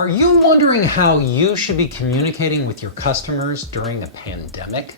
Are you wondering how you should be communicating with your customers during a pandemic?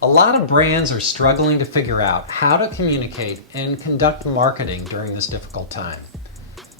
A lot of brands are struggling to figure out how to communicate and conduct marketing during this difficult time.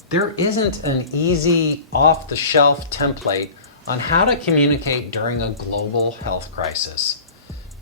There isn't an easy, off-the-shelf template on how to communicate during a global health crisis.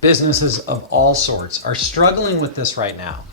Businesses of all sorts are struggling with this right now.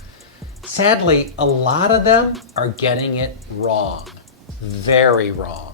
Sadly, a lot of them are getting it wrong, very wrong.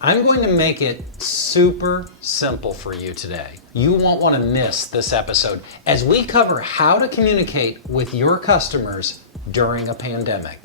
I'm going to make it super simple for you today. You won't want to miss this episode as we cover how to communicate with your customers during a pandemic.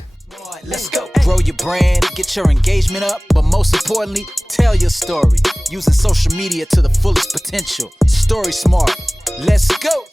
Let's go. Grow your brand, get your engagement up, but most importantly, tell your story using social media to the fullest potential. StorySMART. Let's go.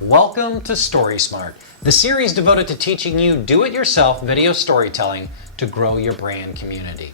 Welcome to StorySMART, the series devoted to teaching you do-it-yourself video storytelling to grow your brand community.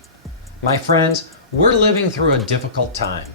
My friends, we're living through a difficult time.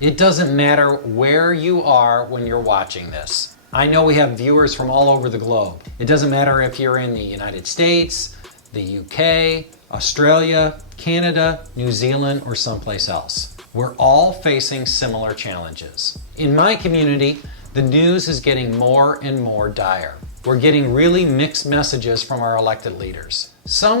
It doesn't matter where you are when you're watching this. I know we have viewers from all over the globe. It doesn't matter if you're in the United States, the UK, Australia, Canada, New Zealand, or someplace else. We're all facing similar challenges. In my community, the news is getting more and more dire. We're getting really mixed messages from our elected leaders. Some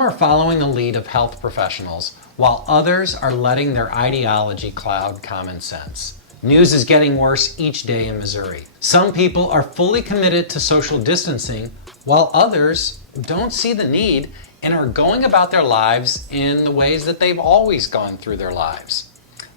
are following the lead of health professionals, while others are letting their ideology cloud common sense. News is getting worse each day in Missouri. Some people are fully committed to social distancing, while others don't see the need and are going about their lives in the ways that they've always gone through their lives.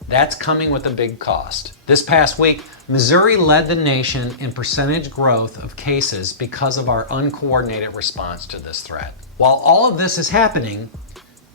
That's coming with a big cost. This past week, Missouri led the nation in percentage growth of cases because of our uncoordinated response to this threat. While all of this is happening,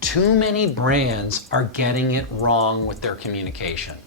too many brands are getting it wrong with their communication.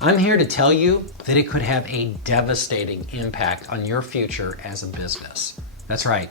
I'm here to tell you that it could have a devastating impact on your future as a business. That's right.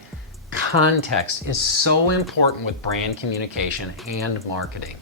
Context is so important with brand communication and marketing.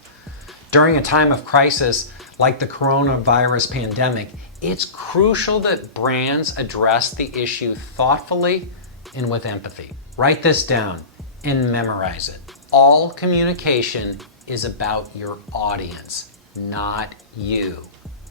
During a time of crisis like the coronavirus pandemic, it's crucial that brands address the issue thoughtfully and with empathy. Write this down and memorize it. All communication is about your audience, not you.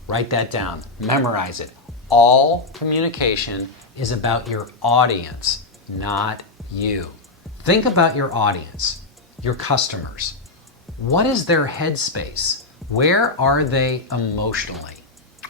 Write that down. Memorize it. All communication is about your audience, not you. Think about your audience, your customers. What is their headspace? Where are they emotionally?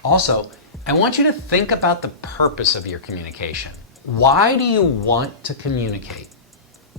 Also, I want you to think about the purpose of your communication. Why do you want to communicate?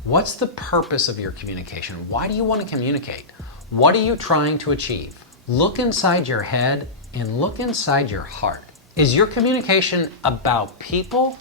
What's the purpose of your communication? Why do you want to communicate? What are you trying to achieve? Look inside your head and look inside your heart. Is your communication about people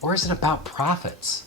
or is it about profits?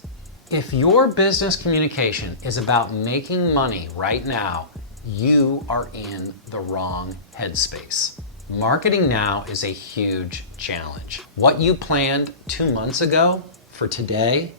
If your business communication is about making money right now, you are in the wrong headspace. Marketing now is a huge challenge. What you planned 2 months ago for today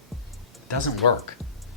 doesn't work.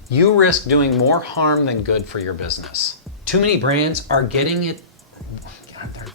You risk doing more harm than good for your business. Too many brands are getting it,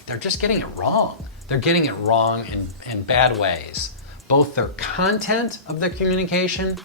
they're just getting it wrong. They're getting it wrong in bad ways. Both their content of their communication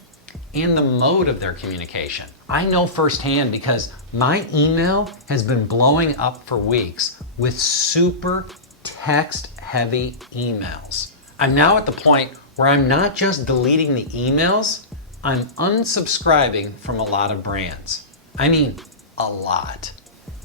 and the mode of their communication. I know firsthand because my email has been blowing up for weeks with super text-heavy emails. I'm now at the point where I'm not just deleting the emails, I'm unsubscribing from a lot of brands. I mean, a lot.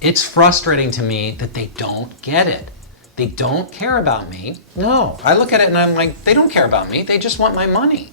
It's frustrating to me that they don't get it. They don't care about me. No, I look at it and I'm like, they don't care about me. They just want my money.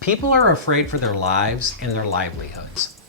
People are afraid for their lives and their livelihoods.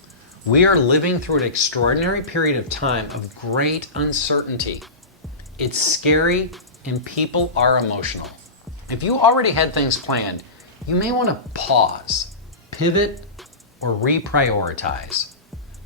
We are living through an extraordinary period of time of great uncertainty. It's scary and people are emotional. If you already had things planned, you may want to pause, pivot, or reprioritize.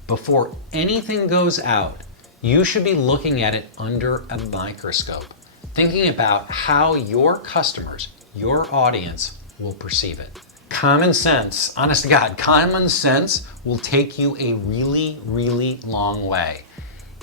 Before anything goes out, you should be looking at it under a microscope, thinking about how your customers, your audience, will perceive it. Common sense, honest to God, common sense will take you a really, really long way.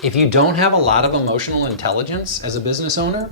If you don't have a lot of emotional intelligence as a business owner,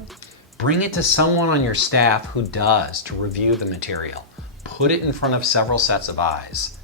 bring it to someone on your staff who does to review the material. Put it in front of several sets of eyes.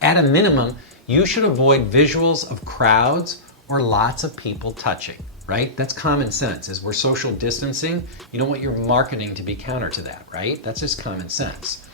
At a minimum, You should avoid visuals of crowds or lots of people touching, right? That's common sense. As we're social distancing, you don't want your marketing to be counter to that, right? That's just common sense.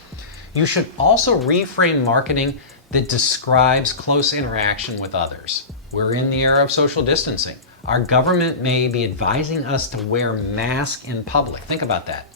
You should also reframe marketing that describes close interaction with others. We're in the era of social distancing. Our government may be advising us to wear masks in public. Think about that.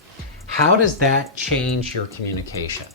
How does that change your communication?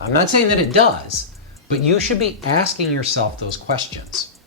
I'm not saying that it does, but you should be asking yourself those questions.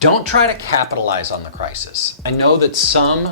Don't try to capitalize on the crisis. I know that some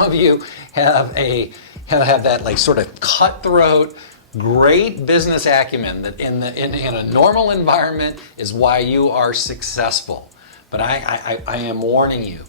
of you have that like sort of cutthroat, great business acumen that in a normal environment is why you are successful. But I am warning you,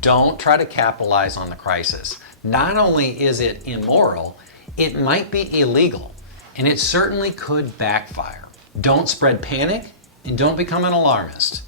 don't try to capitalize on the crisis. Not only is it immoral, it might be illegal, and it certainly could backfire. Don't spread panic and don't become an alarmist.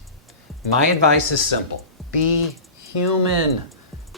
My advice is simple. Be human.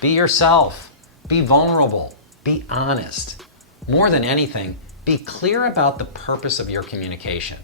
Be yourself. Be vulnerable. Be honest. More than anything, be clear about the purpose of your communication.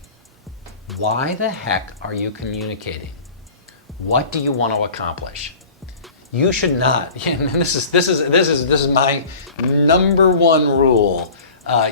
Why the heck are you communicating? What do you want to accomplish? You should not, and this is my number one rule.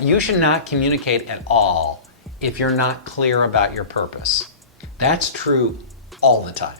You should not communicate at all if you're not clear about your purpose. That's true all the time.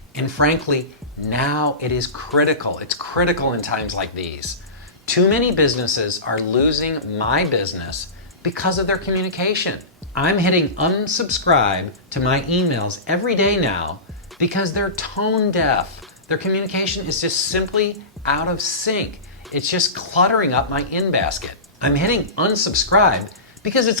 And frankly, now it is critical. It's critical in times like these. Too many businesses are losing my business because of their communication. I'm hitting unsubscribe to my emails every day now because they're tone deaf. Their communication is just simply out of sync. It's just cluttering up my in-basket. I'm hitting unsubscribe because it's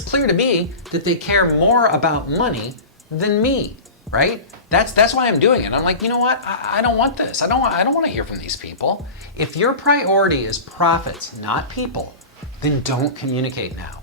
clear to me that they care more about money than me, right? That's why I'm doing it. I'm like, you know what? I don't want this. I don't want to hear from these people. If your priority is profits, not people, then don't communicate now.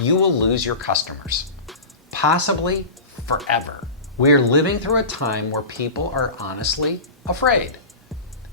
You will lose your customers, possibly forever. We're living through a time where people are honestly afraid.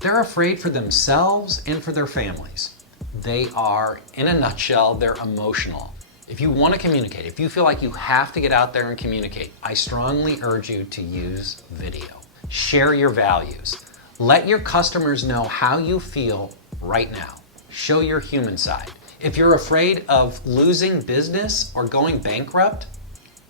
They're afraid for themselves and for their families. They are, in a nutshell, they're emotional. If you want to communicate, if you feel like you have to get out there and communicate, I strongly urge you to use video. Share your values. Let your customers know how you feel right now. Show your human side. If you're afraid of losing business or going bankrupt,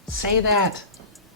say that.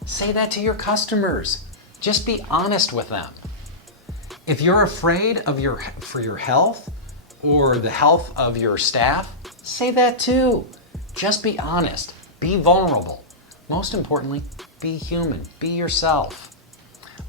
Say that to your customers. Just be honest with them. If you're afraid for your health or the health of your staff, say that too. Just be honest. Be vulnerable. Most importantly, be human. Be yourself.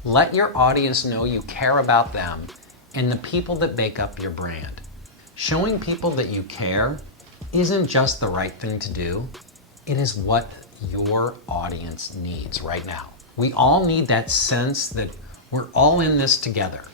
Let your audience know you care about them and the people that make up your brand. Showing people that you care isn't just the right thing to do. It is what your audience needs right now. We all need that sense that we're all in this together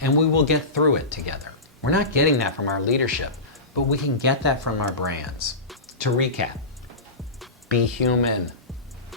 and we will get through it together. We're not getting that from our leadership, but we can get that from our brands. To recap, be human.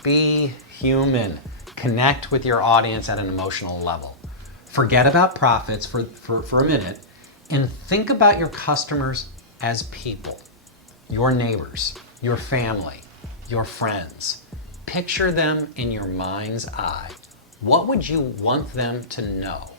Be human. Connect with your audience at an emotional level. Forget about profits for a minute and think about your customers as people, your neighbors, your family, your friends. Picture them in your mind's eye. What would you want them to know?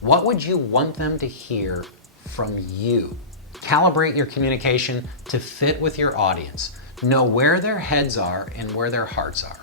What would you want them to hear from you? Calibrate your communication to fit with your audience. Know where their heads are and where their hearts are.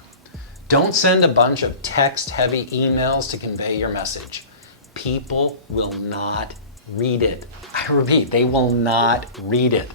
Don't send a bunch of text-heavy emails to convey your message. People will not read it. I repeat, they will not read it.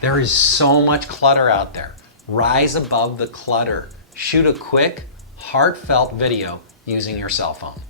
There is so much clutter out there. Rise above the clutter. Shoot a quick, heartfelt video using your cell phone.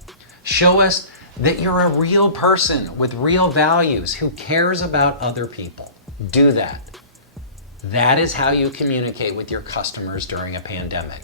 Show us that you're a real person with real values who cares about other people. Do that. That is how you communicate with your customers during a pandemic.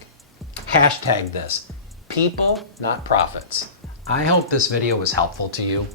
Hashtag this, people, not profits. I hope this video was helpful to you.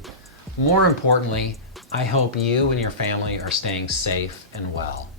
More importantly, I hope you and your family are staying safe and well.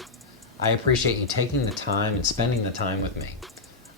I appreciate you taking the time and spending the time with me.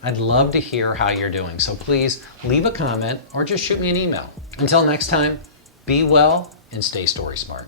I'd love to hear how you're doing, so please leave a comment or just shoot me an email. Until next time, be well and stay story smart.